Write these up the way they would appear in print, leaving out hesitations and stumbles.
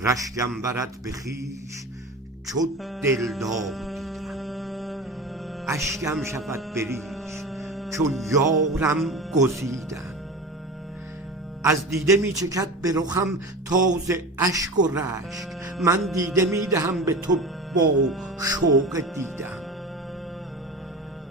رشکم برد به خویش چو دلدار دیدم، اشکم شود به ریش چو یارم گزیدم. از دیده می چکد به رخم تاز اشک و رشک، من دیده می دهم به تو با شوق دیدم.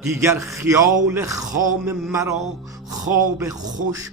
دیگر خیال خام مرا خواب خوش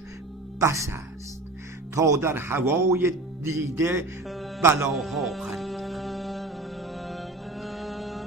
بس است، تا در هوای دیده بلاها خریدم.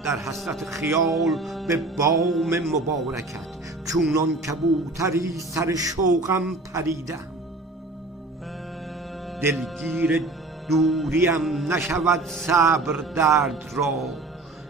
در حسرت خیال به بام مبارکت، چونان کبوتری سر شوقم پریدم. دلگیر دوریم نشود صبر درد را،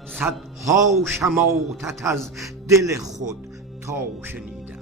صدها شماتت از دل خود تا شنیدم.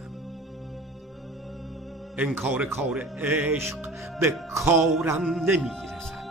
انکار کار عشق به کارم نمی رسد،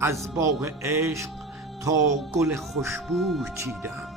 از باغ عشق تا گل خوشبو چیدم.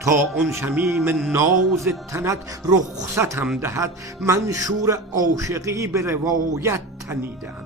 تا آن شمیم ناز تنت رخصتم دهد، من شور عاشقی به روایت تنیدم.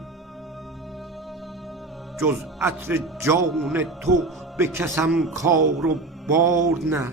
جز عطر جان تو به کسم کار و بار نه،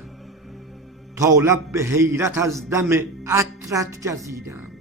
تا لب به حیرت از دم عطرت گزیدم.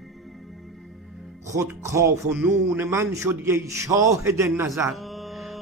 خود کاف و نون من شدی ای شاهد نظر،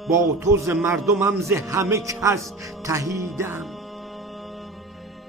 با تو ز مردمم ز همه کس تهیدم.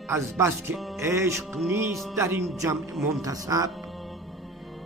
از بس که عشق نیست در این جمع منتسب،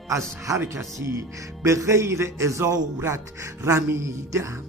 از هر کسی به غیر عذارت رمیدم.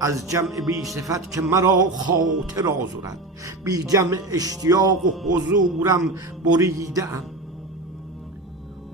از جمع بی صفت که مرا خاطر آزرد، بی جمع اشتیاق و حضورم بریدم.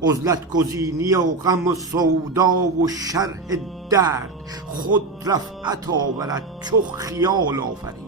عزلت گزینی و غم و سودا و شرح درد، خود رفعت آورد چو خیال آفریدم.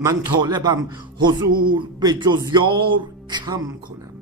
من طالبم حضور به جز یار کم کنم،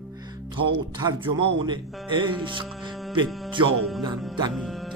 تا ترجمان عشق به جانم دمیدم.